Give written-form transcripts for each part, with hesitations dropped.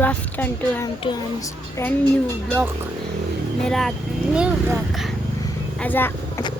Good afternoon to brand new vlog. मेरा new vlog. आज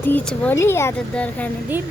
तीज भोलि आज दरखाने दिन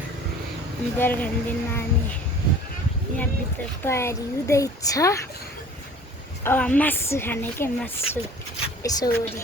दरखाने दिनमा हामी यहाँभित्र तयारी हुँदैछ। अब मासु खाने के मासु यसो गरी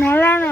नला न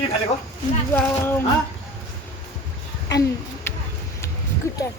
के खालेको कुटर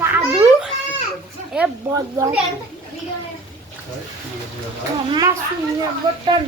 कादु ए बदम मासु बटन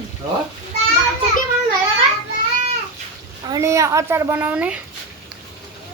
अनि यहाँ अचार बनाउने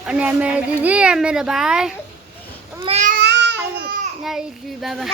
अनि यहाँ मेरो दिदी यहाँ मेरो भाइ यहाँ इडली बाबा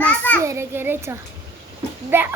मासु हेरेको रहेछ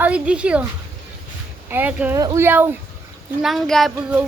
अघिदेखि हो हेरेको उयाउ नाङ्गा आइपुग्यो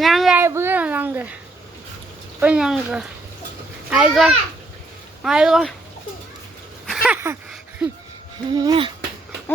नाङ्गा आइपुग्यो नाङ्गा पनि नाङ्गा आइगयो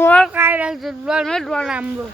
वर्क आइरहेको छ डरमै डर हाम्रो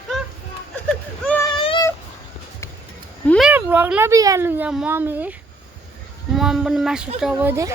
मेरो भ्लग नबिहाल्नु यहाँ मम्मी पनि मासु चबाउँदै